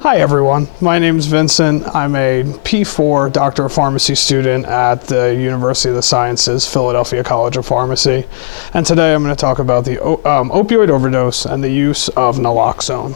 Hi everyone, my name is Vincent. I'm a P4 Doctor of Pharmacy student at the University of the Sciences, Philadelphia College of Pharmacy. And today I'm going to talk about the opioid overdose and the use of naloxone.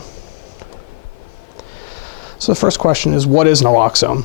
So the first question is, what is naloxone?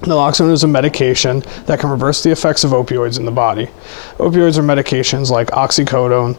Naloxone is a medication that can reverse the effects of opioids in the body. Opioids are medications like oxycodone,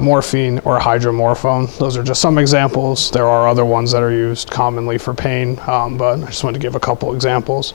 morphine, or hydromorphone. Those are just some examples. There are other ones that are used commonly for pain, but I just want to give a couple examples.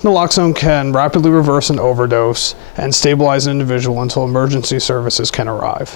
Naloxone can rapidly reverse an overdose and stabilize an individual until emergency services can arrive.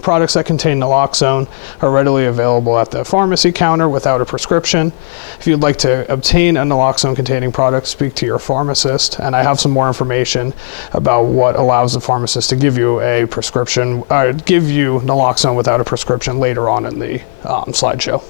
Products that contain naloxone are readily available at the pharmacy counter without a prescription. If you'd like to obtain a naloxone containing product, speak to your pharmacist, and I have some more information about what allows the pharmacist to give you a prescription, give you naloxone without a prescription later on in the slideshow.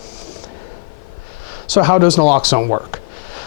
So how does naloxone work?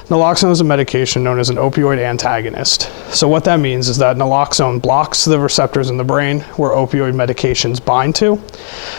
Naloxone is a medication known as an opioid antagonist. So what that means is that naloxone blocks the receptors in the brain where opioid medications bind to.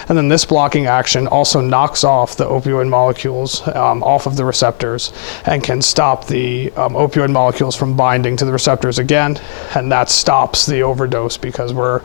And then this blocking action also knocks off the opioid molecules off of the receptors and can stop the opioid molecules from binding to the receptors again. And that stops the overdose because we're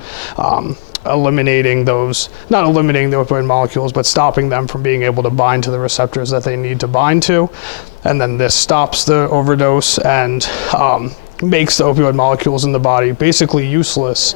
eliminating those, not eliminating the opioid molecules, but stopping them from being able to bind to the receptors that they need to bind to. And then this stops the overdose and makes the opioid molecules in the body basically useless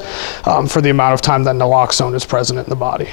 for the amount of time that naloxone is present in the body.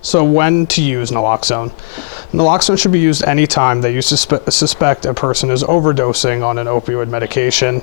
So when to use naloxone? Naloxone should be used anytime that you suspect a person is overdosing on an opioid medication.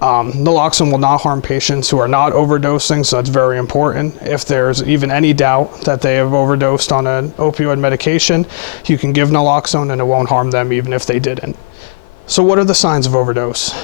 Naloxone will not harm patients who are not overdosing, so that's very important. If there's even any doubt that they have overdosed on an opioid medication, you can give naloxone and it won't harm them even if they didn't. So what are the signs of overdose?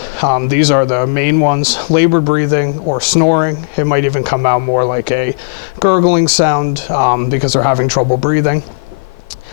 These are the main ones: labored breathing or snoring. It might even come out more like a gurgling sound because they're having trouble breathing.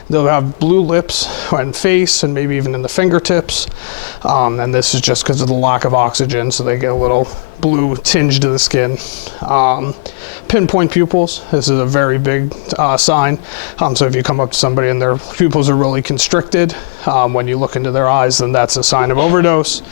They'll have blue lips and face and maybe even in the fingertips. And this is just because of the lack of oxygen, so they get a little blue tinge to the skin. Pinpoint pupils, this is a very big sign. So if you come up to somebody and their pupils are really constricted, when you look into their eyes, then that's a sign of overdose.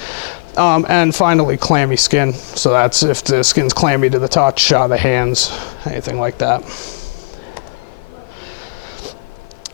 And finally, clammy skin. So that's if the skin's clammy to the touch, the hands, anything like that.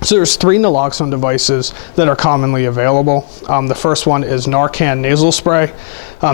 So there's 3 naloxone devices that are commonly available. The first one is Narcan nasal spray.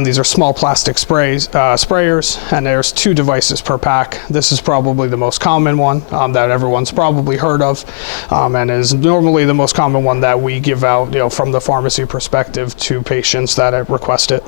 These are small plastic sprayers, and there's 2 devices per pack. This is probably the most common one that everyone's probably heard of, and is normally the most common one that we give out, from the pharmacy perspective to patients that request it.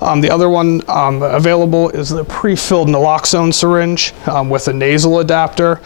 The other one available is the pre-filled naloxone syringe with a nasal adapter.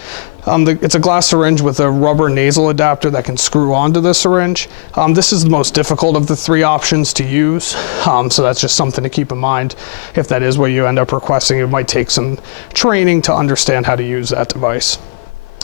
It's a glass syringe with a rubber nasal adapter that can screw onto the syringe. This is the most difficult of the 3 options to use, so that's just something to keep in mind. If that is what you end up requesting, it might take some training to understand how to use that device.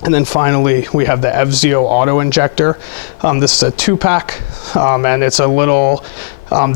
And then finally, we have the FZO auto injector. This is a 2-pack, and it's a little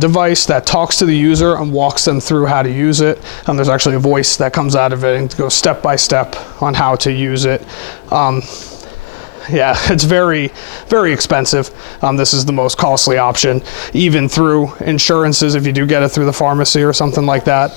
device that talks to the user and walks them through how to use it. There's actually a voice that comes out of it and goes step by step on how to use it. Yeah, it's very, very expensive. This is the most costly option, even through insurances if you do get it through the pharmacy or something like that.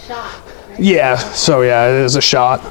Yeah, so yeah, it is a shot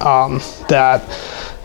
that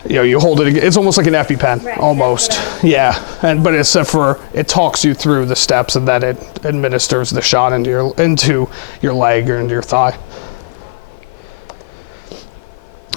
you hold it, it's almost like an EpiPen, right, almost. Yeah, but except for it talks you through the steps and then it administers the shot into your leg or into your thigh.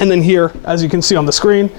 And then here, as you can see on the screen,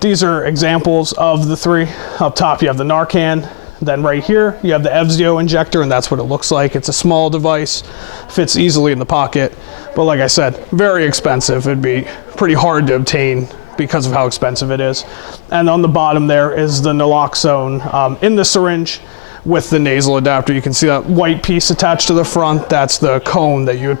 these are examples of the 3. Up top, you have the Narcan. Then right here, you have the FZO injector, and that's what it looks like. It's a small device, fits easily in the pocket. But like I said, very expensive. It'd be pretty hard to obtain because of how expensive it is. And on the bottom there is the naloxone in the syringe with the nasal adapter. You can see that white piece attached to the front. That's the cone that you would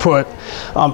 put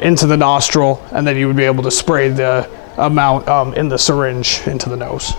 into the nostril, and then you would be able to spray the amount in the syringe into the nose.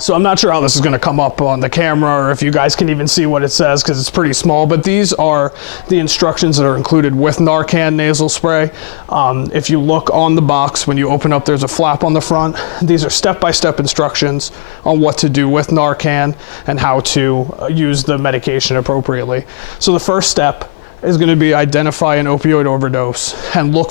So I'm not sure how this is going to come up on the camera or if you guys can even see what it says because it's pretty small, but these are the instructions that are included with Narcan nasal spray. If you look on the box, when you open up, there's a flap on the front. These are step-by-step instructions on what to do with Narcan and how to use the medication appropriately. So the first step is going to be identify an opioid overdose and look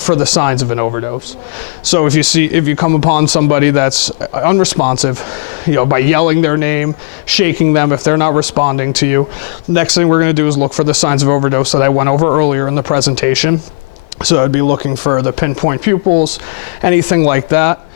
for the signs of an overdose. So if you come upon somebody that's unresponsive, by yelling their name, shaking them if they're not responding to you, next thing we're going to do is look for the signs of overdose that I went over earlier in the presentation. So I'd be looking for the pinpoint pupils, anything like that.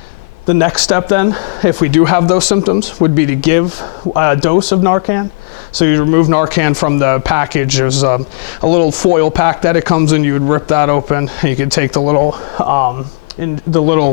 The next step then, if we do have those symptoms, would be to give a dose of Narcan. So you remove Narcan from the package. There's a little foil pack that it comes in. You would rip that open. And you can take the little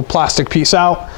plastic piece out.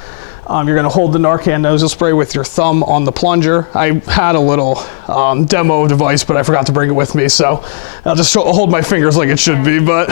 You're going to hold the Narcan nasal spray with your thumb on the plunger. I had a little demo device, but I forgot to bring it with me. So I'll just hold my fingers like it should be. But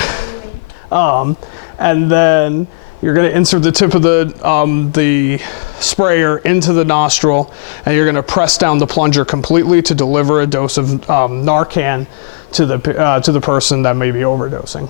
and then you're going to insert the tip of the sprayer into the nostril, and you're going to press down the plunger completely to deliver a dose of Narcan to the person that may be overdosing.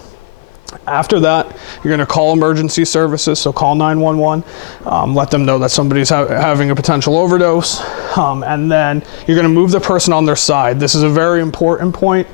After that, you're going to call emergency services, so call 911, let them know that somebody's having a potential overdose, and then you're going to move the person on their side. This is a very important point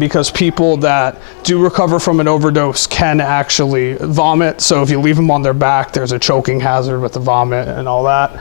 because people that do recover from an overdose can actually vomit, so if you leave them on their back, there's a choking hazard with the vomit and all that.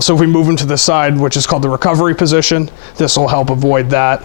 So if we move them to the side, which is called the recovery position, this will help avoid that.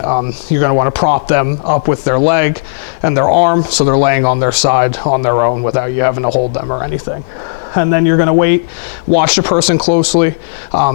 You're going to want to prop them up with their leg and their arm, so they're laying on their side on their own without you having to hold them or anything. And then you're going to watch the person closely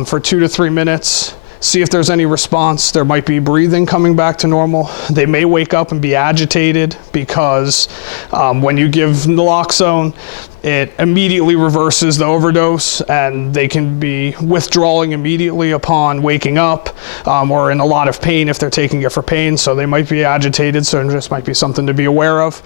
for 2 to 3 minutes. See if there's any response. There might be breathing coming back to normal. They may wake up and be agitated because when you give Naloxone, it immediately reverses the overdose, and they can be withdrawing immediately upon waking up or in a lot of pain if they're taking it for pain. So they might be agitated, so it just might be something to be aware of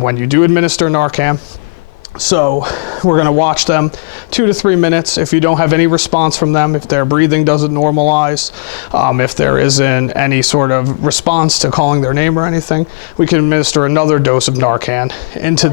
when you do administer Narcan. So we're going to watch them 2 to 3 minutes. If you don't have any response from them, if their breathing doesn't normalize, if there isn't any sort of response to calling their name or anything, we can administer another dose of Narcan into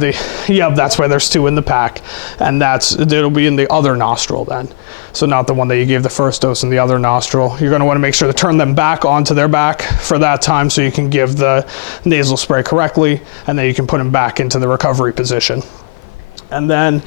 that's why there's 2 in the pack, and it'll be in the other nostril then. So not the one that you gave the first dose in the other nostril. You're going to want to make sure to turn them back onto their back for that time so you can give the nasal spray correctly, and then you can put them back into the recovery position. And then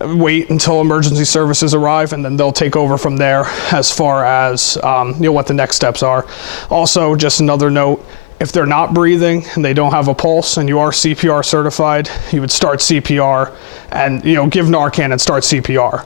wait until emergency services arrive, and then they'll take over from there as far as what the next steps are. Also, just another note, if they're not breathing and they don't have a pulse and you are CPR certified, you would start CPR and give Narcan and start CPR.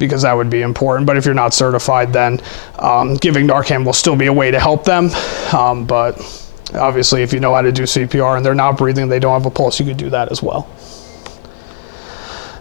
Because that would be important. But if you're not certified, then giving Narcan will still be a way to help them. But obviously, if you know how to do CPR and they're not breathing, they don't have a pulse, you could do that as well.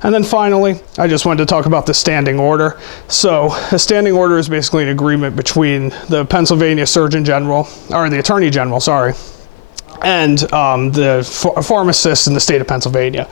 And then finally, I just wanted to talk about the standing order. So a standing order is basically an agreement between the Pennsylvania Surgeon General, or the Attorney General, sorry, and the pharmacists in the state of Pennsylvania.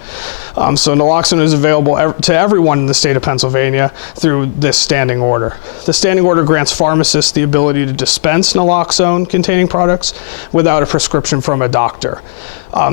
So Naloxone is available to everyone in the state of Pennsylvania through this standing order. The standing order grants pharmacists the ability to dispense Naloxone-containing products without a prescription from a doctor.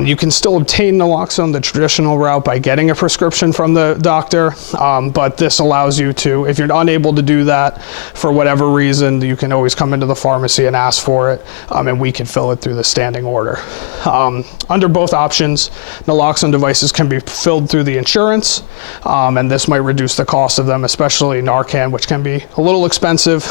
You can still obtain Naloxone the traditional route by getting a prescription from the doctor, but this allows you to, if you're unable to do that for whatever reason, you can always come into the pharmacy and ask for it, and we can fill it through the standing order. Under both options, Naloxone devices can be filled through the insurance, and this might reduce the cost of them, especially Narcan, which can be a little expensive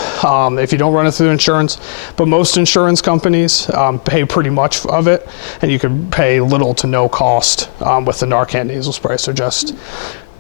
if you don't run it through insurance, but most insurance companies pay pretty much of it, and you can pay little to no cost with the Narcan nasal spray. So just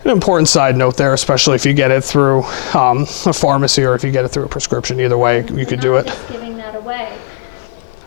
an important side note there, especially if you get it through a pharmacy or if you get it through a prescription. Either way, you could do it. Just giving that away.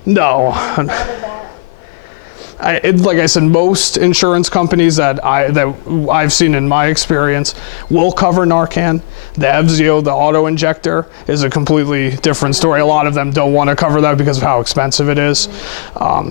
No. Like I said, most insurance companies that I've seen in my experience will cover Narcan. The Evzio, the auto injector, is a completely different story. A lot of them don't want to cover that because of how expensive it is.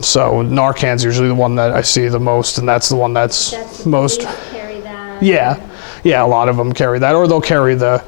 So Narcan's usually the one that I see the most, and that's the one that's most. Carry that. Yeah, a lot of them carry that, or they'll carry the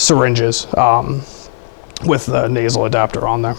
syringes with the nasal adapter on there.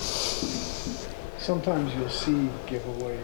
Sometimes you'll see giveaway,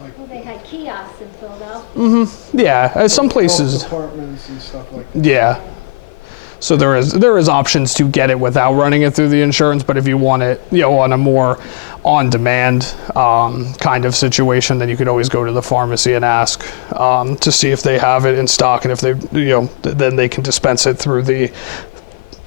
like Well, they had kiosks in Philadelphia. Yeah, some places. apartments and stuff like that. Yeah. So there is options to get it without running it through the insurance, but if you want it, on a more on-demand kind of situation, then you could always go to the pharmacy and ask to see if they have it in stock, and if they, then they can dispense it through the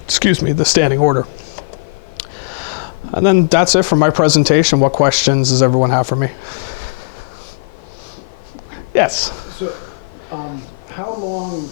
standing order. And then that's it for my presentation. What questions does everyone have for me? Yes. So, how long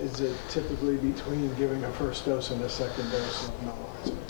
is it typically between giving a first dose and a second dose of naloxone?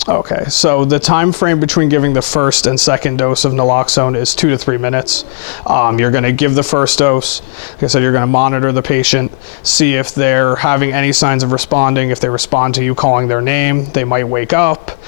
Okay, so the time frame between giving the first and second dose of naloxone is 2 to 3 minutes. You're going to give the first dose. Like I said, you're going to monitor the patient, see if they're having any signs of responding. If they respond to you calling their name, they might wake up.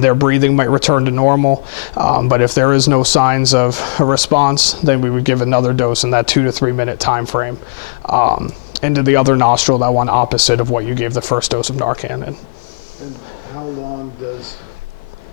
Their breathing might return to normal. But if there is no signs of a response, then we would give another dose in that 2 to 3 minute time frame into the other nostril, that one opposite of what you gave the first dose of Narcan in. And how long does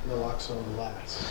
naloxone last?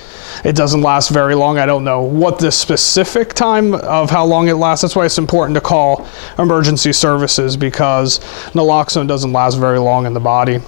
It doesn't last very long. I don't know what the specific time of how long it lasts. That's why it's important to call emergency services, because naloxone doesn't last very long in the body.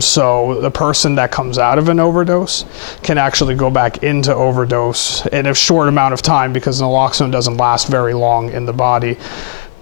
So the person that comes out of an overdose can actually go back into overdose in a short amount of time, because naloxone doesn't last very long in the body.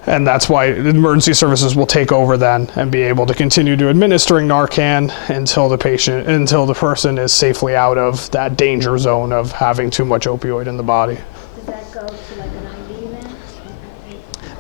And that's why emergency services will take over then and be able to continue to administering Narcan until the person is safely out of that danger zone of having too much opioid in the body. Does that go to like an IV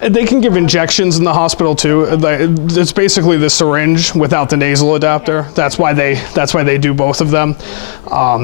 then? They can give injections in the hospital too. It's basically the syringe without the nasal adapter. That's why they do both of them.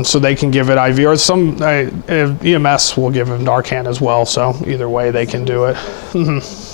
So they can give it IV, or some EMS will give them Narcan as well. So either way, they can do it. Mm-hmm.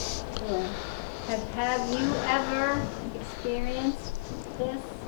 Have you ever experienced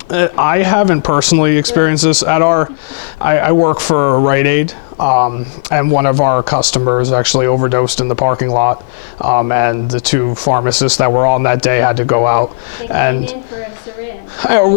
this? I haven't personally experienced this. I work for Rite Aid, and one of our customers actually overdosed in the parking lot, and the two pharmacists that were on that day had to go out They and came in for a syringe. or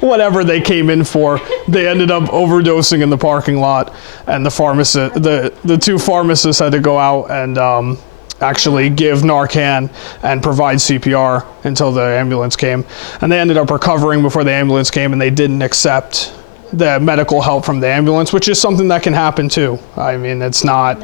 whatever they came in for. They ended up overdosing in the parking lot, and the two pharmacists had to go out and actually give Narcan and provide CPR until the ambulance came. And they ended up recovering before the ambulance came, and they didn't accept the medical help from the ambulance, which is something that can happen too. I mean, it's not,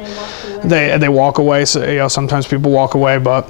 they walk away. So, sometimes people walk away, but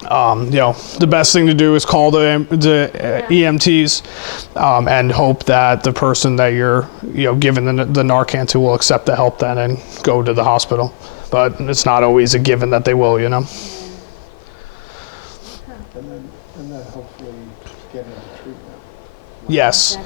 the best thing to do is call the EMTs and hope that the person that you're giving the Narcan to will accept the help then and go to the hospital. But it's not always a given that they will, And then hopefully get into treatment. Yes.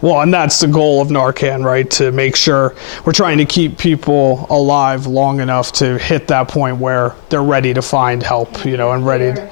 Well, and that's the goal of Narcan, right? To make sure we're trying to keep people alive long enough to hit that point where they're ready to find help, and ready to,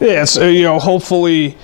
yeah, so, hopefully,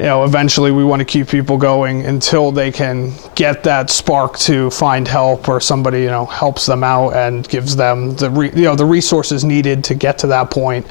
eventually we want to keep people going until they can get that spark to find help, or somebody, helps them out and gives them the resources needed to get to that point.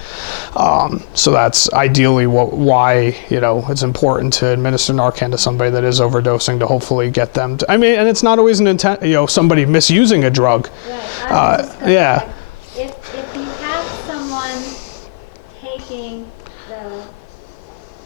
So that's ideally why it's important to administer Narcan to somebody that is overdosing, to hopefully get them to, and it's not always an intent, somebody misusing a drug. Right. Yeah. If you have someone taking the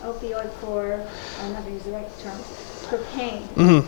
opioid for, I'm not going to use the right term, for pain,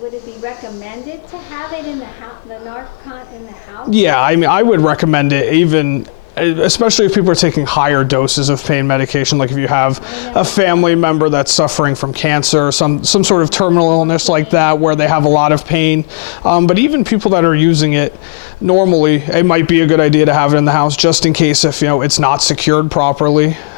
would it be recommended to have it in the house, the Narcan in the house? Yeah, I would recommend it, even especially if people are taking higher doses of pain medication, like if you have a family member that's suffering from cancer, some sort of terminal illness like that, where they have a lot of pain. But even people that are using it normally, it might be a good idea to have it in the house, just in case if it's not secured properly,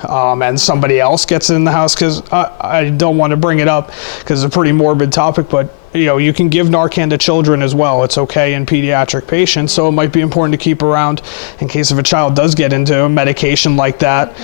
and somebody else gets it in the house. Because I don't want to bring it up because it's a pretty morbid topic, but you can give Narcan to children as well. It's okay in pediatric patients, so it might be important to keep around in case if a child does get into a medication like that.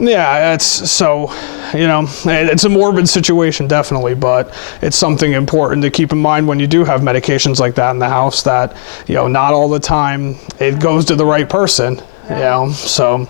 Yeah, it's a morbid situation, definitely, but it's something important to keep in mind when you do have medications like that in the house, that not all the time it goes to the right person. You know, so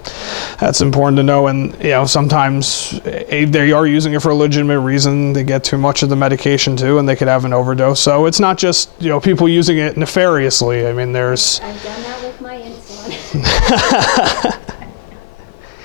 that's important to know. And you know, sometimes they are using it for a legitimate reason. They get too much of the medication too, and they could have an overdose. So it's not just, you know, people using it nefariously. I mean, there's. I've done that with my insulin.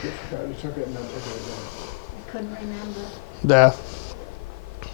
You took it and then took it again. I couldn't remember.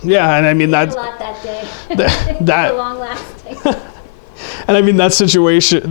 Yeah, and I mean A that. lot that day. That. Long lasting. And I mean that situation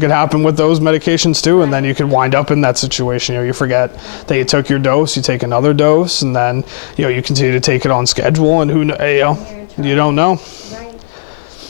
could happen with those medications too, and then you could wind up in that situation. You know, you forget that you took your dose, you take another dose, and then you know you continue to take it on schedule, and you don't know. Right.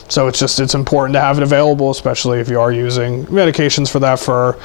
So it's important to have it available, especially if you are using medications for that for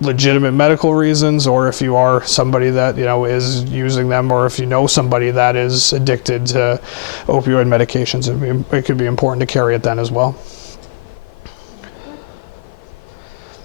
legitimate medical reasons, or if you are somebody that, you know, is using them, or if you know somebody that is addicted to opioid medications, it could be important to carry it then as well.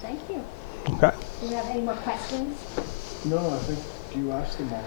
Thank you. Okay. Do you have any more questions? No, I think you asked them all.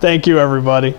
Thank you, everybody.